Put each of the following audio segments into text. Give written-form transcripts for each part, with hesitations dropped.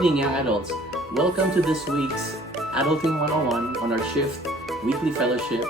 evening, young adults. Welcome to this week's Adulting 101 on our shift weekly fellowship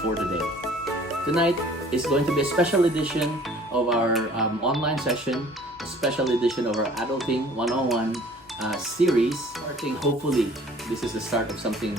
for today. Tonight is going to be a special edition of our online session, a special edition of our Adulting 101 series. Starting, hopefully, this is the start of something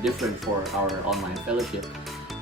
different for our online fellowship.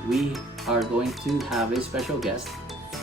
We are going to have a special guest,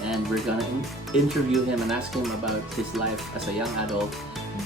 and we're going to interview him and ask him about his life as a young adult,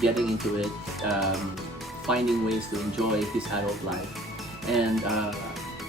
getting into it, finding ways to enjoy his adult life. And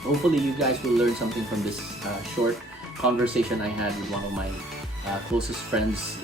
hopefully you guys will learn something from this short conversation I had with one of my closest friends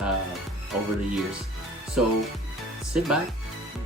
over the years. So sit back,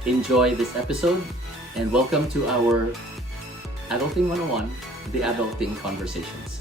enjoy this episode, and welcome to our Adulting 101, the Adulting Conversations.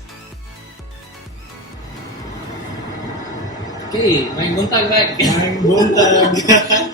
Okay, may buntag Mike. May buntag.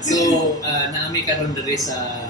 So, naami karon diri sa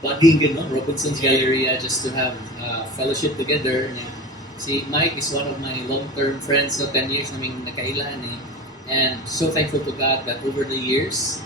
Bading, no? Robinson's Galleria, just to have fellowship together. Si Mike is one of my long-term friends, so 10 years naming nakailan eh. And so thankful to God that over the years,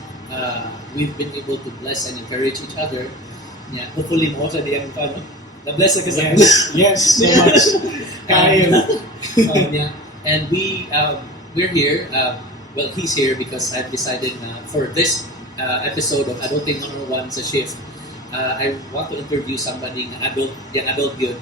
we've been able to bless and encourage each other. Yeah, hopefully mo sa diyang pa, no? Na-bless ka sa Yes, so much. Kaya. Yeah. And we're here. Well, he's here because I've decided for this episode of Adulting 101 sa shift, I want to interview somebody young adult yun,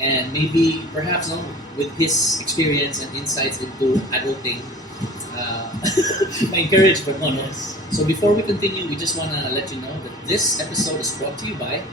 and maybe perhaps with his experience and insights into adulting, ma-encourage but yes. So before we continue, we just want to let you know that this episode is brought to you by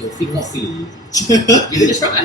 Your Free Coffee. Give it a try.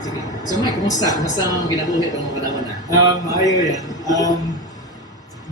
Sige. So Mike, kumusta? Kumusta ang ginabuhi ng mga panahon na? Ayaw yan.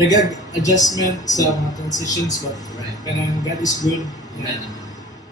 Nagag adjustment sa mga transitions but kanang God is good. Amen.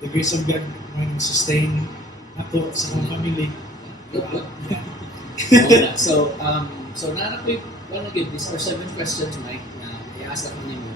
The grace of God may sustain ako sa akong family. Good. So na ko wanna give these are 7 questions, Mike, na i-ask ako nimo.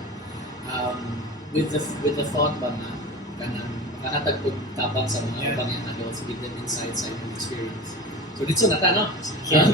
With the thought ba na kanang makahatag og tabang sa mga ibang young adults, give them insights and experience. So dito na ta, no? Sure.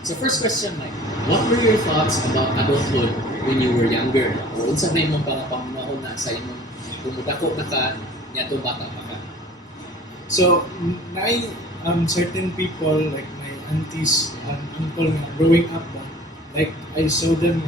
So first question, Mike, what were your thoughts about adulthood when you were younger? O unsa may mong pangapamunahon na sa imong kumudako na ka niadto bata pa ka? So, certain people like my aunties and uncle na growing up ba, like I saw them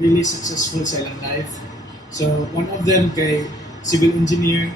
really successful sa ilang life. So one of them kay civil engineer,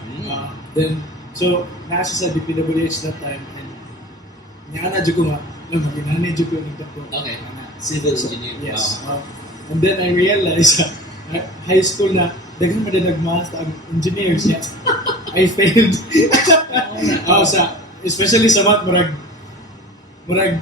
then so nasa sa DPWH that time, and niana jud ko nga maginani jud ko nagdako. Okay. Civil engineer. Yes. Wow. And then I realized high school na daghan man din nagmath ang engineers niya. I failed. Especially sa math, murag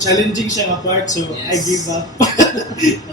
challenging siya nga part, so yes. I give up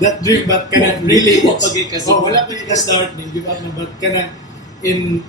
that dream, but kana really wala pa ka start ni give up na, but kana in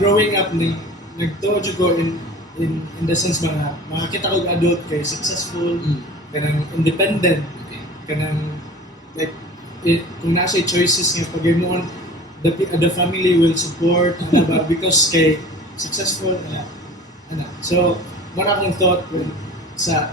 growing up ni nagtuo ko in the sense makakita ko adult kay successful, kanang independent, kanang like kung nasa choices nga pagaymoon, the family will support because kay successful so what akong thought when sa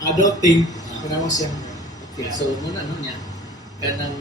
adulting when I was younger. Okay, so muna niya kanang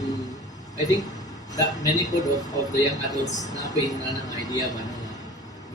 I think that many of the young adults na ng idea ba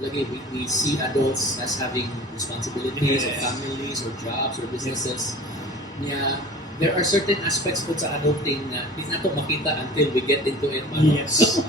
lagi we see adults as having responsibilities or families or jobs or businesses. Yeah, there are certain aspects po sa adulting na di nato makita until we get into it. Yes.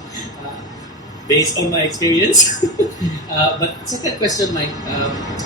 Based on my experience. But second question, Mike,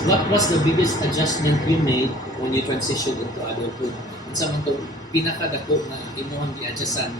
what was the biggest adjustment you made when you transitioned into adulthood? Ang sa mga pinakadako na imuhang i-adjustan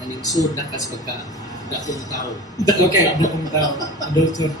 na ningsud na kas pagka dakong tao. Okay, dakong tao. Adulthood.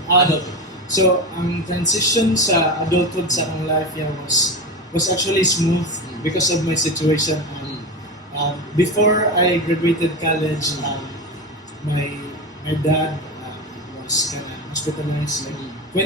So, ang transition sa adulthood sa akong life was actually smooth because of my situation. Before I graduated college, my dad was hospitalized like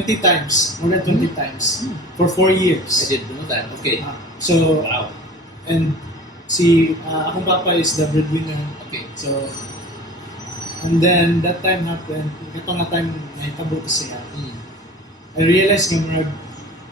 20 times, more than 20 times for 4 years. I didn't know that. Okay. So, wow. And akong papa is the breadwinner. Okay. So, and then that time happened, ito nga time na itabo ko siya. I realized nga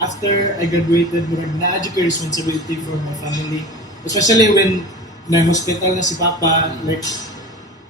after I graduated, murag na-adyo ko responsibility for my family. Especially when na-hospital na si Papa, like,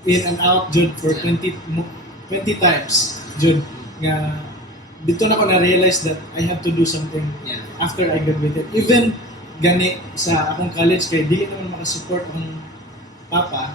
in and out, Jud, for 20 times, Jud. Nga, dito na ko na-realize that I have to do something after I graduated. Even gani sa akong college, kaya dili naman makasupport ang Papa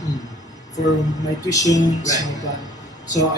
for my tuition. Right. So,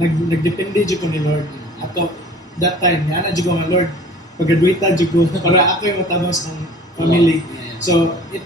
nagdepende dyan ko ni Lord. Ato, that time, na dyan ko nga, Lord, pag-graduate dyan ko, para ako yung matabang sa family. So, it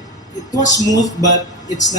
was smooth, but it's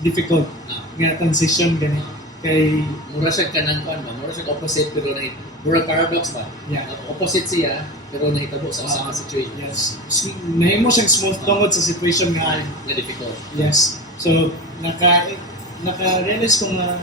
difficult. Nga transition, gani. Kay mura siya kanang kuan ba, mura siya opposite pero mura paradox ba? Yeah. Opposite siya pero nahitabo sa usa ka situation. Yes. Nahimo siyang smooth tungod sa situation nga difficult. Yes. So naka-realize ko nga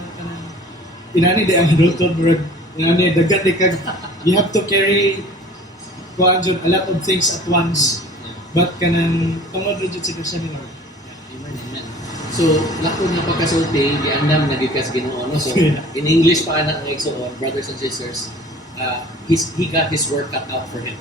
inani di ang adulthood, murag inani dagat di kag you have to carry kuan jud a lot of things at once. But kanang tungod jud sa Christian Lord. Amen. So, lako na pagkasulti, giandam na gikas Ginoo no. So, in English pa anak ng igsoon, brothers and sisters, he got his work cut out for him.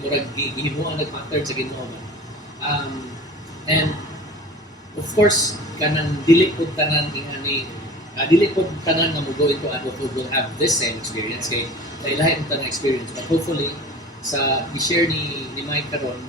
Murag gihimuan nagpattern sa Ginoo man. And of course, kanang dili pud tanan nga mo go into adulthood will have this same experience kay lahi ta na experience, but hopefully sa i-share ni Mike karon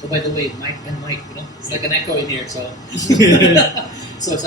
so by the way, Mike and Mike, you know, it's like an echo in here, so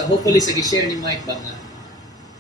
hopefully sa i-share ni Mike ba nga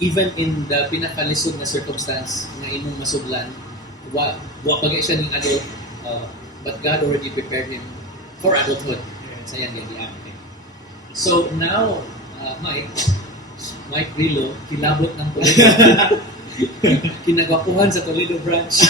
even in the pinakalisod na circumstance na imong masudlan wa pagay siya ning adult, but God already prepared him for adulthood. Sayang yan. Okay. So now Mike Reylow, kilabot ng Toledo. Kinagwapuhan sa Toledo branch.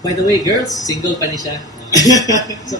By the way, girls, single pa ni siya. So,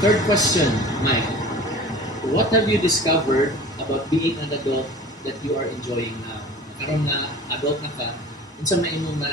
third question, Mike. What have you discovered about being an adult that you are enjoying now? Karon na adult na ka, unsa may imong na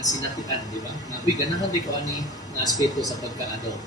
sinatian, di ba? Uy, ganahan di ko ani na aspeto sa pagka-adult.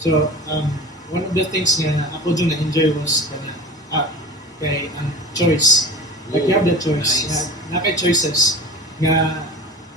So, one of the things nga ako dun na-enjoy was kay ang choice. Like, you have the choice. Nice. Na kay choices. Nga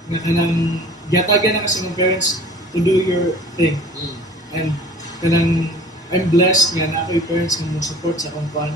kanang gatagan na kasi ng parents to do your thing. And kanang I'm blessed nga na ako yung parents nga mo support sa akong pan.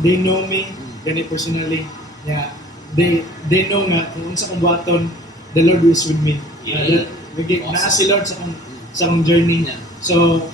They know me, gani personally. Yeah, they know nga kung unsa kong buhaton, the Lord is with me. Awesome. Naa si Lord sa akong journey. Yeah. So,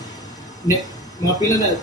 mga pila na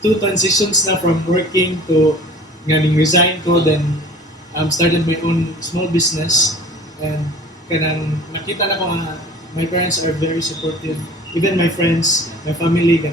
2 transitions na from working to ngaling resign ko, then started my own small business, and kanang nakita na ko nga my parents are very supportive, even my friends, my family, I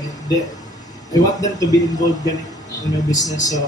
want them to be involved in my business. So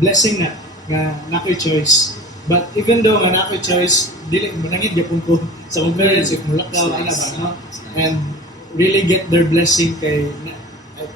blessing na nga nakoy choice, but even though nga nakoy choice, dili manangit gyapon ko sa mga parents if mulakaw ana ba, no? And really get their blessing kay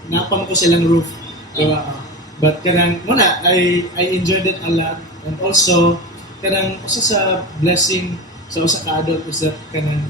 napang ko silang roof. But kanang muna, I enjoyed it a lot, and also kanang usa sa blessing sa usa ka adult is that kanang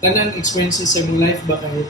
tanang experiences sa imong life ba kay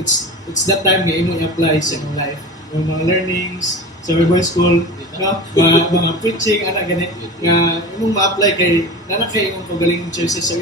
it's that time nga imo i-apply sa imong life yung mga learnings sa Bible school, no? mga preaching ana gani nga imong ma-apply kay nana kay imong pagaling choices sa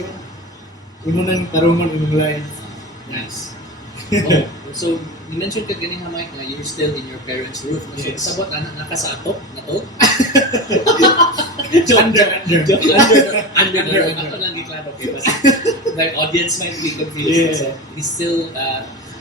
imong nang tarungon imong life. Nice. So you mentioned ka ganing Mike na you're still in your parents' roof. So Yes. sabot naka sa atop na to. Under. Ako lang giklaro okay, but like audience might be confused. So he's still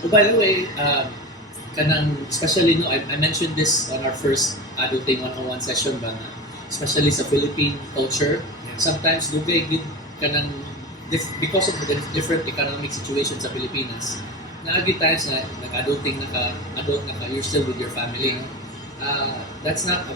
by the way, kanang especially no, I mentioned this on our first adulting 101 session ba na especially sa Philippine culture, sometimes dugay gid kanang because of the different economic situation sa Pilipinas. Naagi times na nag-adulting adult na ka, you're still with your family. That's not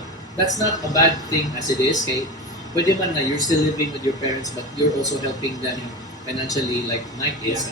a bad thing as it is. Kay pwede man na you're still living with your parents but you're also helping them financially like Mike is.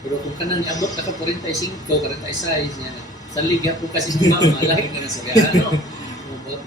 Pero kung kanang iabot na ka 45, 46 niya, sa liga po kasi ng mama, lahi ka na sa ano.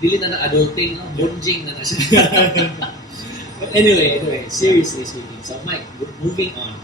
Dili na adulting, no? Bunging na siya. But anyway, seriously speaking. So Mike, moving on.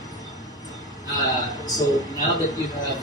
So now that you have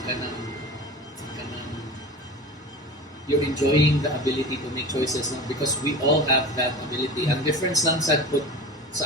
you're enjoying the ability to make choices, no? Because we all have that ability. Ang difference lang sa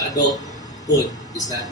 adulthood is that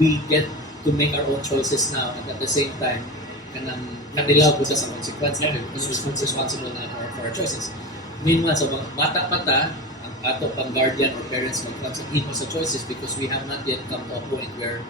we get to make our own choices now, and at the same time, katilaw po sa consequence because we're responsible na for our choices. Meanwhile, sa mga bata pa ta, ang ato pang guardian or parents mag-come sa choices because we have not yet come to a point where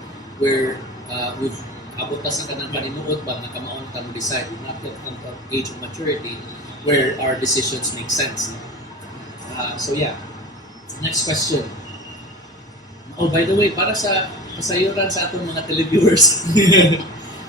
we've abot ta sa kanang panimuot ba na kamaon ta mo decide. We've not yet come to an age of maturity where our decisions make sense. So yeah, next question. Oh, by the way, para sa kasayuran sa atong mga televiewers.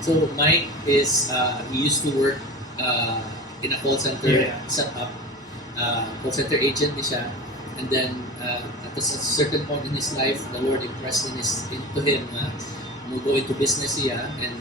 So Mike is he used to work in a call center setup. Call center agent ni siya, and then at a certain point in his life, the Lord impressed into him mo go into business siya, and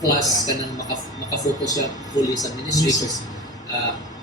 plus kanang makafocus siya fully sa ministry.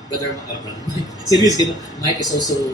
Brother Mike, serious gano. Mike is also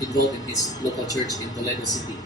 involved in his local church in Toledo City.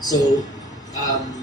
So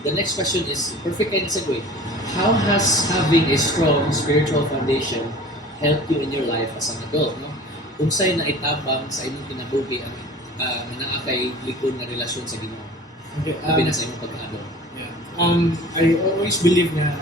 the next question is perfect kind of segue. How has having a strong spiritual foundation helped you in your life as an adult? No? Unsay na itabang sa imong kinabuhi ang kay likod na relasyon sa Ginoo? Okay, Labi na sa imong pagka-adult. Yeah. I always believe na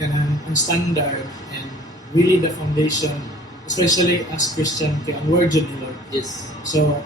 ang standard and really the foundation, especially as Christian, kay ang word yun ni Lord. Yes. So,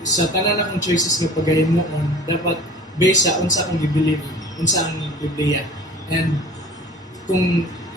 sa tanan akong choices nga pagahimoon, dapat based sa unsa akong i-believe, unsa ang Biblia. And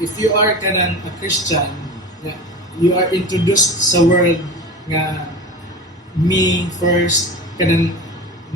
if you are kanang a Christian, you are introduced sa world nga me first, kanang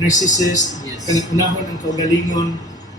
narcissist, yes. Kanang unahon ang kaugalingon,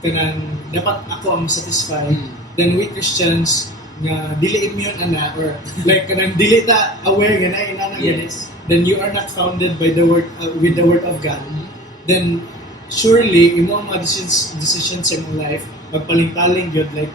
kanang dapat ako ang satisfy. Then we Christians nga dili immune ana, or like kanang dili ta aware nga na inana yes. Then you are not founded by the word with the word of God. Then surely imo ang mga decisions sa imong life magpaling-paling gyud, like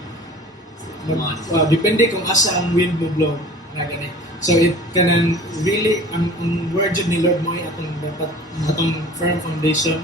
depende kung asa ang wind mo blow na gani. So it kanang really ang word yun ni Lord mo ay atong firm foundation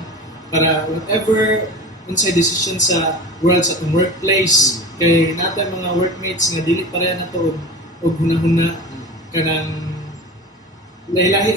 para whatever unsay decision sa world, sa atong workplace, kay natin mga workmates nga dili pareha na to og hunahuna kanang lahi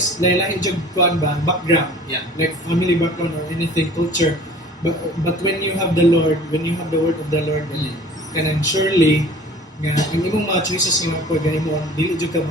jud kuan ba background, like family background or anything, culture, but when you have the Lord, when you have the word of the Lord, kanang surely nga ang imong mga choices nga pagani mo dili jud ka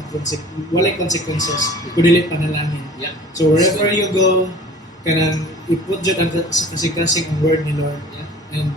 walay consequences kung dili panalangin. So wherever you go, kanang iput jud ang sa kasing-kasing ang word ni Lord, and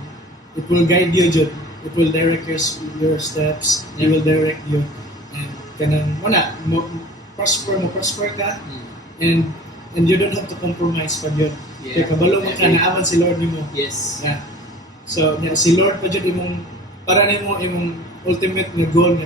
it will guide you jud, it will direct your steps, it will direct you, and kanang wala mo prosper ka, and you don't have to compromise pa yun. Kaya kabalo mo ka naaman si Lord nimo. Yes. Yeah. So si Lord pa jud imong para nimo imong ultimate na goal nga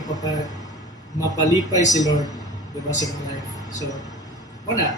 mapalipay si Lord, diba, sa life. So wala.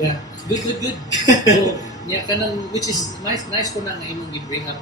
Yeah. Good. So, kanang which is nice ko na nga imong i-bring up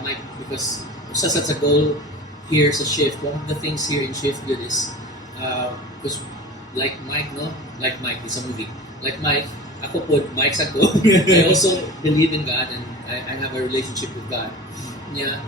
Mike, because sa goal here sa Shift, one of the things here in Shift Good is because like Mike, it's a movie. Like Mike, ako po, Mike sa ko. I also believe in God, and I have a relationship with God.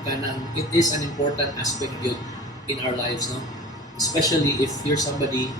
Kanang it is an important aspect yun in our lives, no? Especially if you're somebody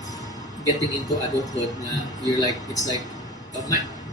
getting into adulthood na you're like, it's like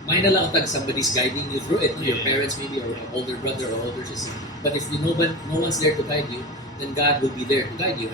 may na lang somebody's guiding you through it, no? Your parents maybe, or older brother or older sister. But if no one's there to guide you, then God will be there to guide you.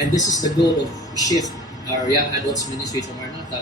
And this is the goal of Shift, our young adults ministry from Maranatha.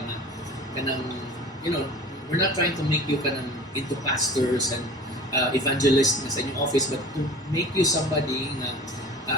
Kanang, we're not trying to make you kanang into pastors and evangelists sa inyong office, but to make you somebody na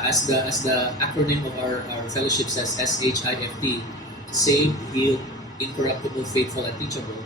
as the acronym of our fellowship says, SHIFT, saved, healed, incorruptible, faithful, and teachable.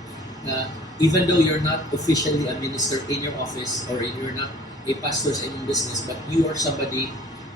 Even though you're not officially a minister in your office, or you're not a pastor in your business, but you are somebody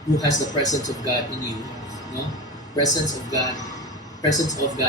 who has the presence of God in you, no? Presence of God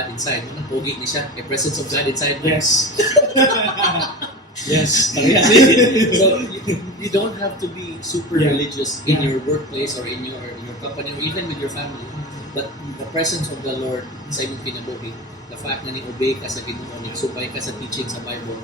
inside. Pogi ni siya. Presence of God inside. Yes. Yes. So you don't have to be super religious in your workplace or in your company or even with your family. But the presence of the Lord sa imong kinabuhi, the fact na ni-obey ka sa Ginoo, ni-subay ka sa teaching sa Bible,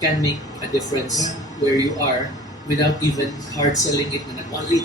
can make a difference where you are without even hard selling it na nagwali.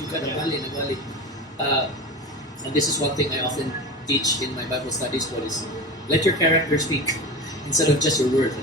And this is one thing I often teach in my Bible study school is let your character speak instead of just your words.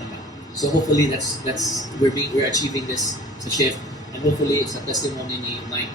So hopefully we're achieving this sa shift, and hopefully sa testimony ni Mike,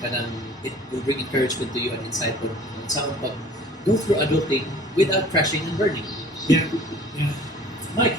kanang it will bring encouragement to you and insight po sa pag go through adulting without crashing and burning. Yeah. Yeah. Mike,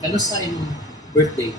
kano sa imong birthday?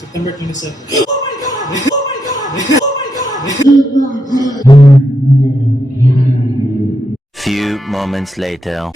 September 27. Oh my God! Oh my God! Oh my God! Few moments later.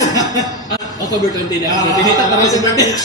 October 20 na. Pinita pa rin sa birthday.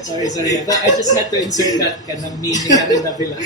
Sorry. But I just had to insert that kanang meaning na rin na bila.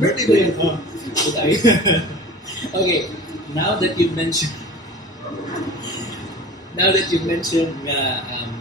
Birthday ba yun? Okay, now that you mentioned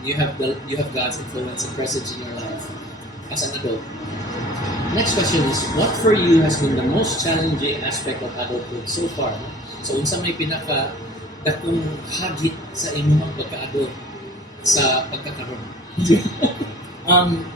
you have God's influence and presence in your life as an adult. Next question is, what for you has been the most challenging aspect of adulthood so far? So unsa may pinaka dakong hagit sa imong pagka-adult sa pagkakaroon?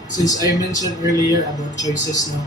Since I mentioned earlier about choices, no?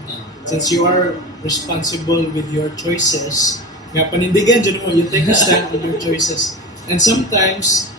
Since you are responsible with your choices, nga panindigan dyan mo, you take a stand on your choices. And sometimes,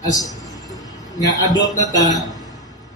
as nga adult na ta,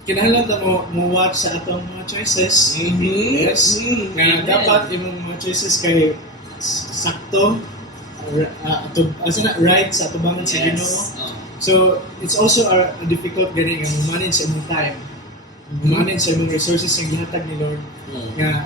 kinahanglan ta mo watch sa atong mga choices. Yes. Nga dapat imong mga choices kay sakto, right sa atubangan sa Ginoo. So, it's also a difficult gani nga manage sa imong time. Manage sa imong resources ang gihatag ni Lord. Nga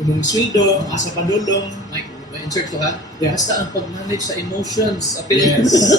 imong sweldo, asa padulong. Mike, insert ko ha? Yeah. Basta ang pag-manage sa emotions. Apil. Yes.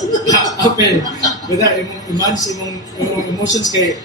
Apil. Bada, i-manage imong emotions kay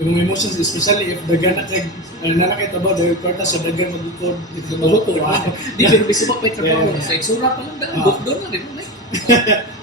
imong emotions, especially if dagan na kay nanakitaba dahil kwarta sa dagan magukod. Magukod. Di pero bisa pa pay trabaho. Sa iksura pa lang daan. Doon na rin.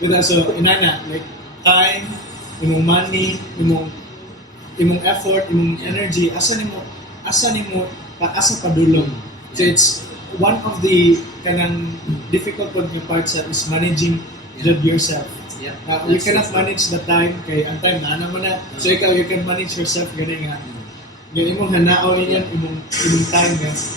Bada, so inana, like time, imong money, imong effort, imong energy, asa nimo asa padulong. So it's one of the kanang difficult parts is managing yourself. Yeah. We cannot manage the time kay ang time na naman na. So ikaw, you can manage yourself gani nga. Gani imong hanao yan imong time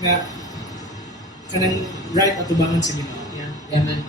nga kanang right atubangan sa Ginoo. Yeah. Amen.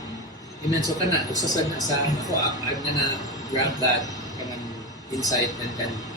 Amen. So kana usa sa ako I'm gonna grab that kanang insight and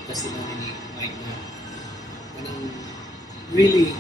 testimony ni Mike na kanang really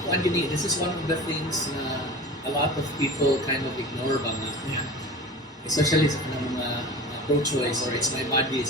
this is one of the things na a lot of people kind of ignore ba nga. Yeah. Especially sa mga pro-choice or it's my body,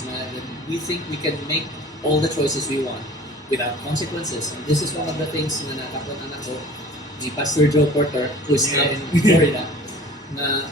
we think we can make all the choices we want without consequences. And this is one of the things na natapunan ako ni Pastor Joe Porter, who is now in Florida, na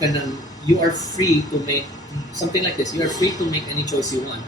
kanang you are free to make something like this. You are free to make any choice you want,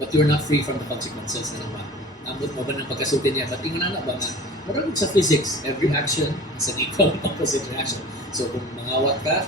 but you are not free from the consequences. Ano ba? Ambot mo ba ng pagkasutin niya? But ingon na ba nga, marami sa physics, every action is an equal and opposite reaction. So kung mangawat ka,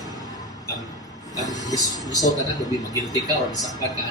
ang result na could be mag-guilty ka or masakpan ka.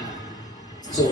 So,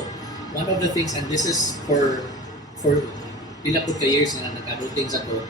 one of the things, and this is for pila po ka years na nag-adulting sa ko,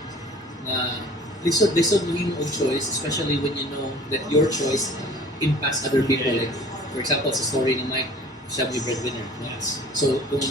na lisod mo yung choice, especially when you know that your choice impacts other people. Like, for example, sa story ni Mike, siya yung breadwinner. Yes. So, kung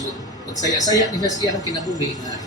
magsaya-saya niya siya ang kinabuhi na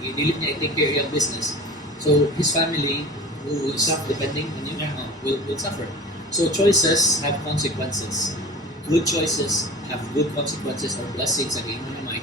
i-delete niya, i-take care of business. So, his family will suffer, depending on you, will suffer. So choices have consequences. Good choices have good consequences or blessings again mo na Mike.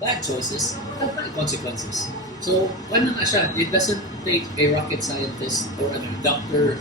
Bad choices have bad consequences. So, ano na siya? It doesn't take a rocket scientist or a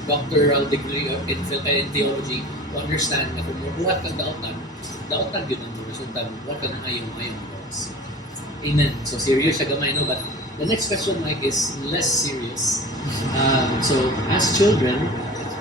doctoral degree in theology to understand na kung mabuhat kang daotan yun ang resulta. What kang ayong course. Amen. So, serious siya gamay, no? But the next question, Mike, is less serious. So, as children,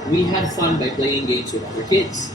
we had fun by playing games with other kids.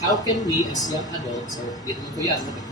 How can we as young adults, or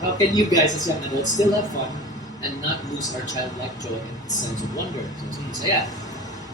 how can you guys as young adults still have fun and not lose our childlike joy and sense of wonder? So, saya.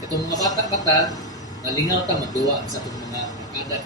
Itong mga bata-bata, nalingaw ta magduwa sa itong mga makada,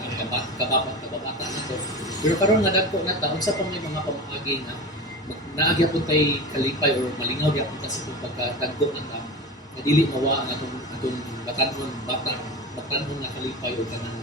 kababata na to. Pero karon nga dagko na ta, unsa pa may mga pamagi na naagya pun tay kalipay or malingaw gyapon ta sa pagkatagdo na ta. Dili mawa ang atong batanon na kalipay o kanang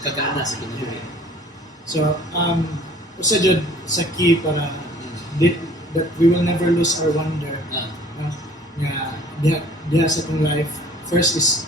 kagana sa kinabuhi. So, usa jud sa key para that we will never lose our wonder. Nga diha sa atong life. First is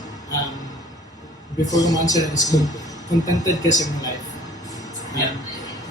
before ko answer is contented ka sa mong life. Yeah.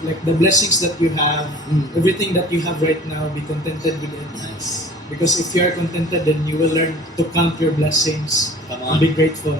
Like the blessings that you have, everything that you have right now, be contented with it. Nice. Because if you are contented, then you will learn to count your blessings Come and on. be grateful.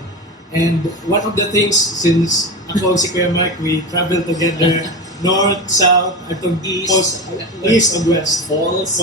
And one of the things, since ako si Kuya Mike, we travel together, north, south, atong East. east and west. Falls.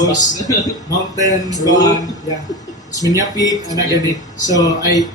Mountain, True. Goan, yeah. Sminyapik, ana gani. So, kay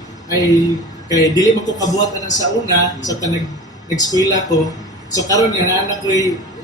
dili mo ko kabuhat na sa una, sa nag-eskwela ko. So, karon nga, anak ko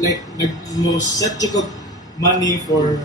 like, nag-set ko money for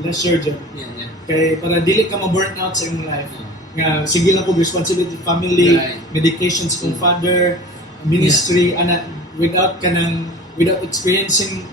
leisure job. Yeah. Kay para dili ka ma-burn out sa imong life. Nga sige lang ko responsibility family, Right. medications kong father, ministry ana without experiencing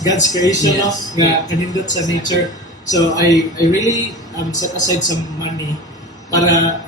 God's creation Yes. nga kanindot sa nature. So I really set aside some money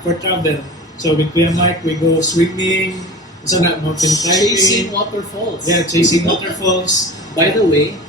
for travel. So with Kuya Mike we go swimming, so na mountain Chasing climbing. waterfalls. Yeah, chasing waterfalls. By the way,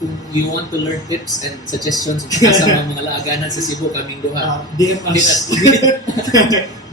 kung you want to learn tips and suggestions sa mga laaganan sa Cebu, kaming duha. DM us.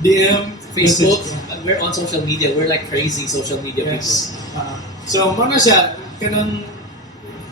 DM Facebook, message. we're on social media. We're like crazy social media Yes. So mo na siya kanang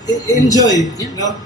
enjoy, Yeah. no?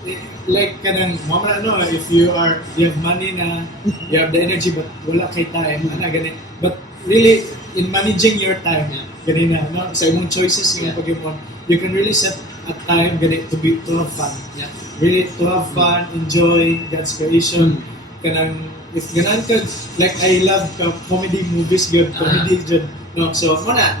Like kanang mo na no, if you have money na, you have the energy but wala kay time, ana gani. But really in managing your time, gani na, no? Sa imong choices yung pag-ipon, you can really set a time gani to have fun. Yeah. Really to have fun, enjoy God's creation. Kanang if ganan ka, like I love comedy movies, good comedy good. No, so mo na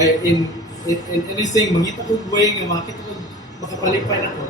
in anything mangita ko way nga makita ko makapalipay na ko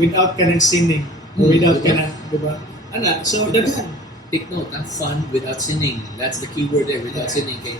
without kanang sinning or without kanang, di ba? Ana, so daghan. Take note, have fun without sinning. That's the key word there, without sinning. Okay.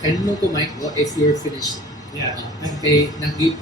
Kanino ko, Mike, what if you're finished? Yeah. Okay,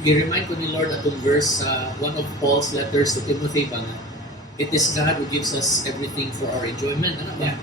gi-remind ko ni Lord atong verse sa one of Paul's letters to Timothy ba nga, it is God who gives us everything for our enjoyment. Ano ba? Yeah.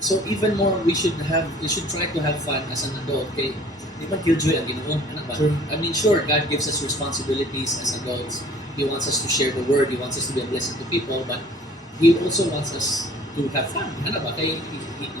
So even more, we should try to have fun as an adult. Okay, di ba killjoy ang Ginoo? Ano ba? True. I mean, sure, God gives us responsibilities as adults. He wants us to share the word. He wants us to be a blessing to people, but He also wants us to have fun. Ano ba? Kaya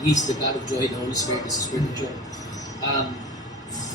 He's the God of joy. The Holy Spirit is the Spirit of joy.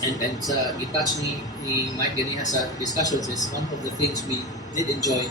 And sa i-touch ni Mike ganiha sa discussions is one of the things we did enjoy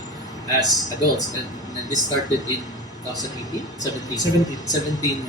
as adults, and this started in 2018, 17,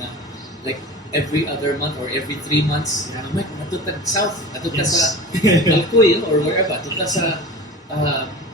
like every other month or every 3 months. Mike, natutag south, natutag sa Alcoy or wherever, natutag sa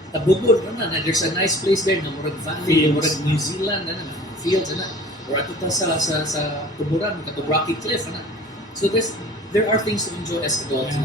Tabugod, there's a nice place there na murag valley, Fields. murag New Zealand, fields, or natutag sa Tuburan, katong Rocky Cliff, so there are things to enjoy as adults.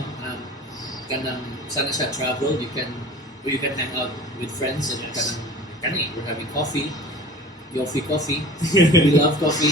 Kanang sana siya travel, you can hang out with friends and we're having coffee. We love coffee.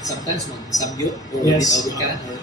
Sometimes samgyup or Yes. we can or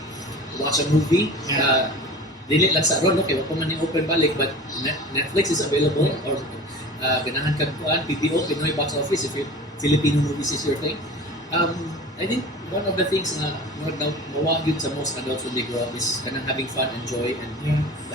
watch a movie. Dili lang sa ron, okay, wag pa man ni open balik, but Netflix is available or ganahan kag kuan PBO, Pinoy Box Office if Filipino movies is your thing. I think one of the things na mawag yun sa most adults when they grow up is kanang having fun and joy and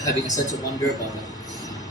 having a sense of wonder about it.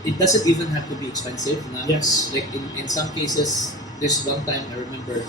It doesn't even have to be expensive. Yes. Like in some cases, there's one time I remember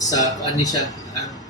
sa ano siya,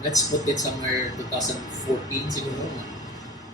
let's put it somewhere 2014 siguro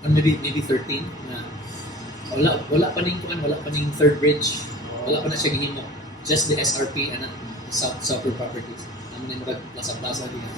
or maybe 13 na wala pa ning third bridge, wala pa na siya gihimo, just the SRP and Southern Properties. Plaza diyan.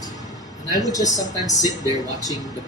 And I would just sometimes sit there watching the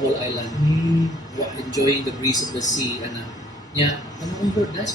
whole island, enjoying the breeze of the sea, and nice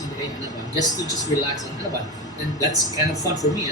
just to relax, and that's kind of fun for me,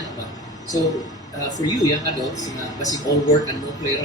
So for you, young adults, basig all work and no play,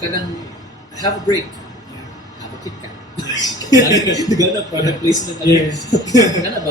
kanang have a break, have a Kit Kat. Gana product placement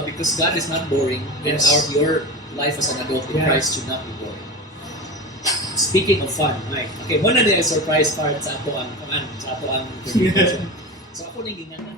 because God is not boring, and your life as an adult in Christ should not be boring. Speaking of fun, Mike. Okay, muna na yung surprise part sa ato ang presentation. So ako nang gingan na.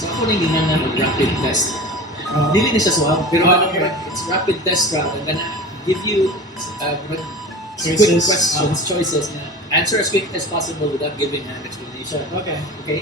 So ako nang gingan na mag-rapid test. Dili na siya swab, pero it's rapid test rather. I'm gonna give you quick questions, choices. answer as quick as possible without giving an explanation. Okay. Okay?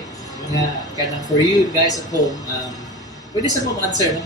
Kanang for you guys at home, pwede sa mong answer, no?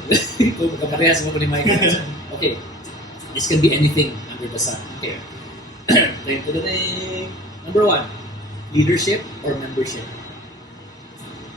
Kung kaparehas mo ko ni Mike. Okay. This can be anything under the sun. Okay. Number 1, leadership or membership?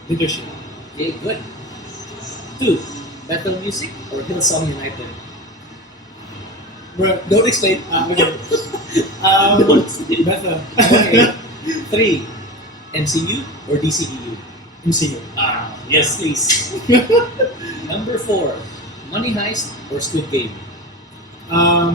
Leadership. Okay, good. 2, Bethel Music or Hillsong United? Bro, Don't explain. okay. Better. Okay. 3, MCU or DCEU? MCU. Yes, please. Number 4, Money Heist or Squid Game?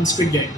Squid Game.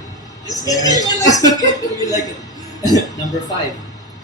Squid Game, I like Squid Game. I really like it. Number 5,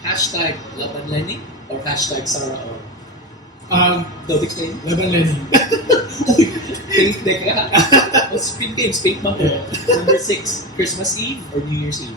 hashtag Laban Lenny or hashtag Sarah or? Don't explain. Laban Lenny. Pink deck ka. O Squid Games, pink mo. Number 6, Christmas Eve or New Year's Eve?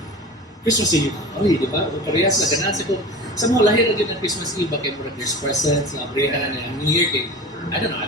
Christmas Eve. Oy, di ba? O parehas na ganaan sa kung sa mga lahir na yun ng Christmas Eve, bakit murag there's presents, abrihan na New Year cake. I don't know.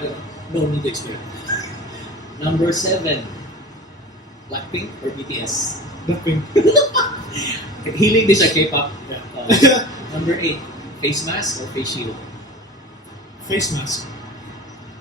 No need to explain. Number 7, Blackpink or BTS? Blackpink. Healing din sa K-pop. Yeah. Number 8, face mask or face shield? Face mask.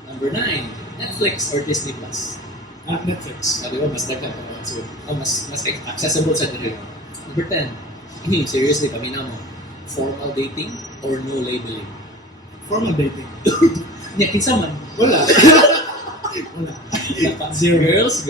Number 9, Netflix or Disney Plus? Netflix. Di ba? Mas daghan. Mas accessible sa dito. Number 10, seriously, pamina mo, formal dating or no labeling? Formal dating. Niya, kinsa man. Wala. Wala. Zero. Girls.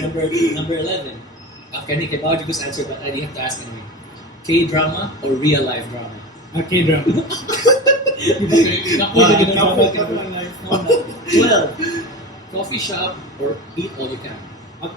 Number 11. Okay, kay Bawad ko sa answer, but I have to ask anyway. K-drama or real life drama? K-drama. Couple life. 12. Coffee shop or eat all you can?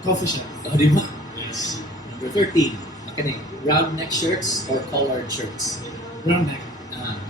Coffee shop. Oh, di ba? Yes. Number 13. Okay, round neck shirts or collared shirts? Round neck.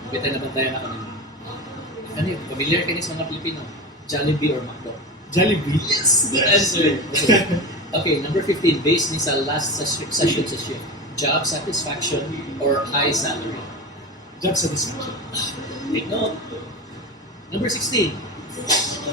Kita na bantayan ako nito. Ano yun? Familiar kayo sa mga Pilipino? Jollibee or McDo? Jollibee. Yes! Good answer! Okay, number 15. Based ni sa last session sa shift. Job satisfaction or high salary? Job satisfaction. Take note. Number 16.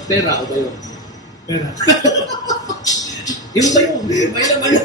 Pera o ba yun? Pera. Yung ba yun? May laman.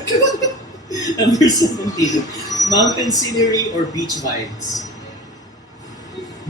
Number 17. Mountain scenery or beach vibes?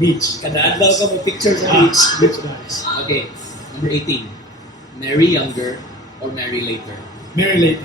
Beach. Kada adlaw ka mo picture sa beach. Beach guys. Okay. Number 18. Marry younger or marry later? Marry later.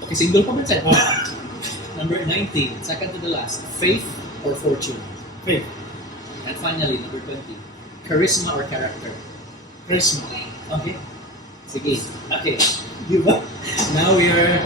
Okay, single pa man siya. Ah. Number 19. Second to the last. Faith or fortune? Faith. And finally, number 20. Charisma or character? Charisma. Okay. Sige. Okay. Diba? Now we are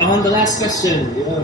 on the last question. Diba?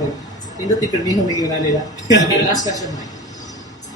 Hindi permiho may gina nila. Okay, last question, Mike.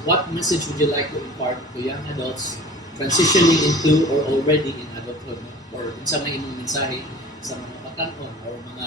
What message would you like to impart to young adults transitioning into or already in adulthood? Or sa mga imong mensahe sa mga patanon or mga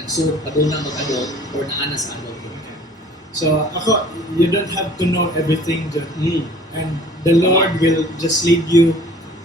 nagsurot pa doon na mag-adult or naana sa adulthood? So, ako, you don't have to know everything, John. Mm. And the Lord will just lead you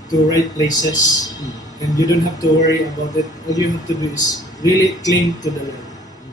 to right places. And you don't have to worry about it. All you have to do is really cling to the Lord.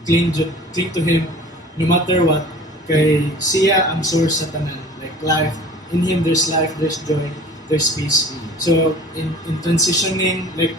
Cling to Him no matter what. Kay siya ang source sa tanan. Like life. In Him there's life, there's joy, there's peace. So, in transitioning, like,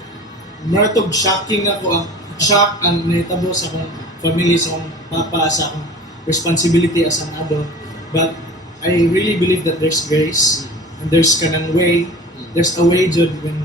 maratog shocking ako. Shock ang nahitabo sa akong family, sa akong papa, sa akong responsibility as an adult. But I really believe that there's grace and there's kanang way. There's a way, Jude, when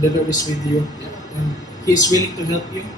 the Lord is with you and He's willing to help you.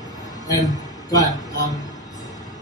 And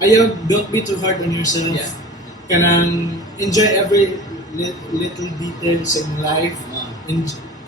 ayaw, don't be too hard on yourself. Yeah. Kanang enjoy every little details in life.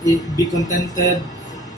Be contented.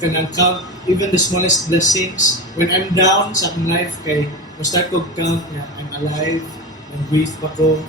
Kanang count even the smallest blessings. When I'm down sa akong life, kay start ko count nga I'm alive, and breathe pa ko,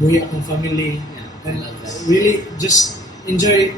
buhi akong family, and really just enjoy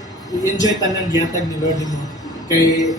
tanang gihatag ni Lord mo. Kay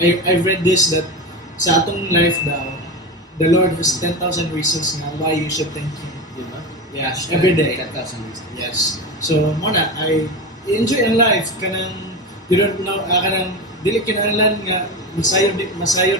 I've read this that sa atong life daw, the Lord has 10,000 reasons nga why you should thank Him. Diba? Yeah, Hashtag every day. 10,000 reasons. Yes. So, muna, I enjoy ang life. Kanang, you don't know, kanang, dili kinahanglan nga, masayo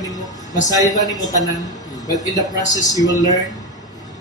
nimo tanan. But in the process, you will learn,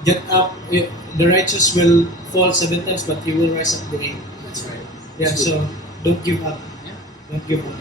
get up, the righteous will fall 7 times, but he will rise up to 8. That's right. Yeah, That's so, don't give up. Yeah. Don't give up.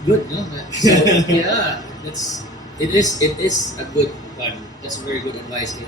Good, no? So, yeah, that's it is a good one. That's a very good advice. Eh?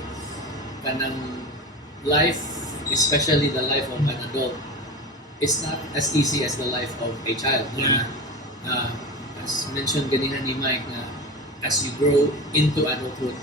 Kanang life, especially the life of an adult, is not as easy as the life of a child. Yeah. Uh, as mentioned ganina ni Mike, na as you grow into adulthood,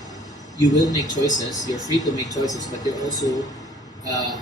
you will make choices. You're free to make choices, but you're also uh,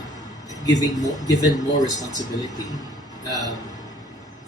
given more responsibility.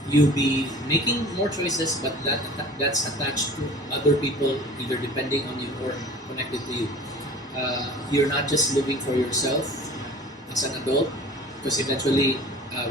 You'll be making more choices, but that's attached to other people, either depending on you or connected to you. You're not just living for yourself as an adult, because eventually,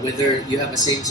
whether you have the same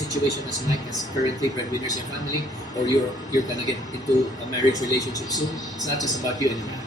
situation as Mike, as currently breadwinners in your family, or you're gonna get into a marriage relationship soon, it's not just about you anymore.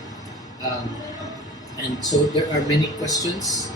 And so there are many questions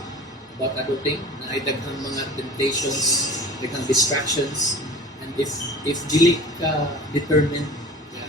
about adulting na ay daghang mga temptations, daghang distractions, and if dili ka determined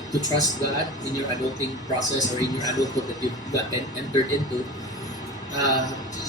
to trust God in your adulting process or in your adulthood that you've entered into,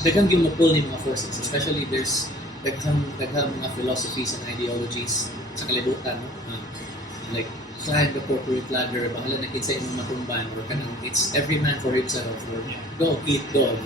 daghang gimupol ni mga forces. Especially there's daghang mga philosophies and ideologies sa kalibutan, like climb the corporate ladder, bahala na kinsa imong matumban, or kanang it's every man for himself, or dog eat dog.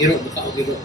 Iro baka og iro.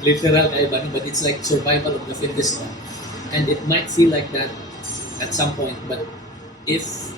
Literal kay ba, but it's like survival of the fittest one. And it might feel like that at some point, but if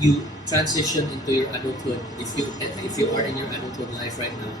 you transition into your adulthood, if you are in your adulthood life right now,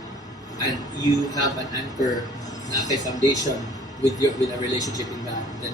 and you have an anchor na kay foundation with a relationship in God, then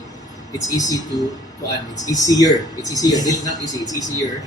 it's easy to it's easier. It's not easy, it's easier,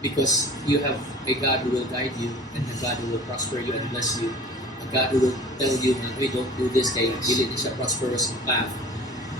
because you have a God who will guide you, and a God who will prosper you and bless you, a God who will tell you na, hey, don't do this, kay dili ni siya prosperous path.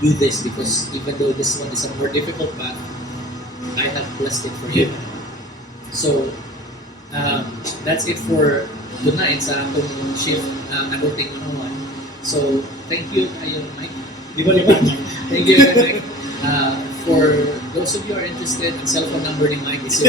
Do this, because even though this one is a more difficult path, I have blessed it for you. So that's it for tonight sa atong shift adulting 101. So thank you kayo, Mike. Thank you, Mike. For those of you who are interested, ang cellphone number ni Mike is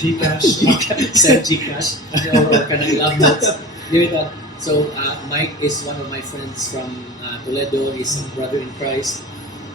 Gcash. Send Gcash or kanang love notes. Give it up. So Mike is one of my friends from Toledo. He's a brother in Christ,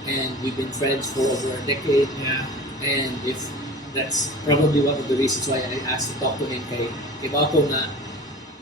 and we've been friends for over a decade. Yeah. And if that's probably one of the reasons why I asked to talk to him, kay Bato na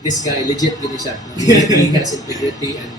this guy legit gini siya. He has integrity, and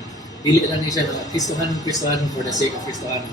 dili lang niya siya na Kristohanon for the sake of Kristohanon.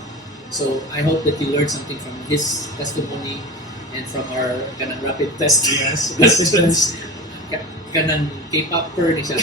So I hope that you learned something from his testimony and from our kanang rapid test. Yes. Questions. Kanang K-popper ni siya.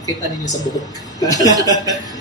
Makita ninyo sa buhok.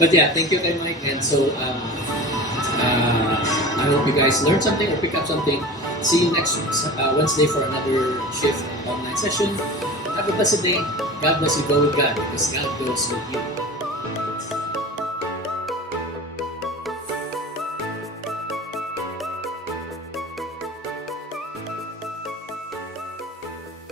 But yeah, thank you kay Mike. And so I hope you guys learned something or pick up something. See you next Wednesday for another shift online session. Have a blessed day. God bless you. Go with God, because God goes with you.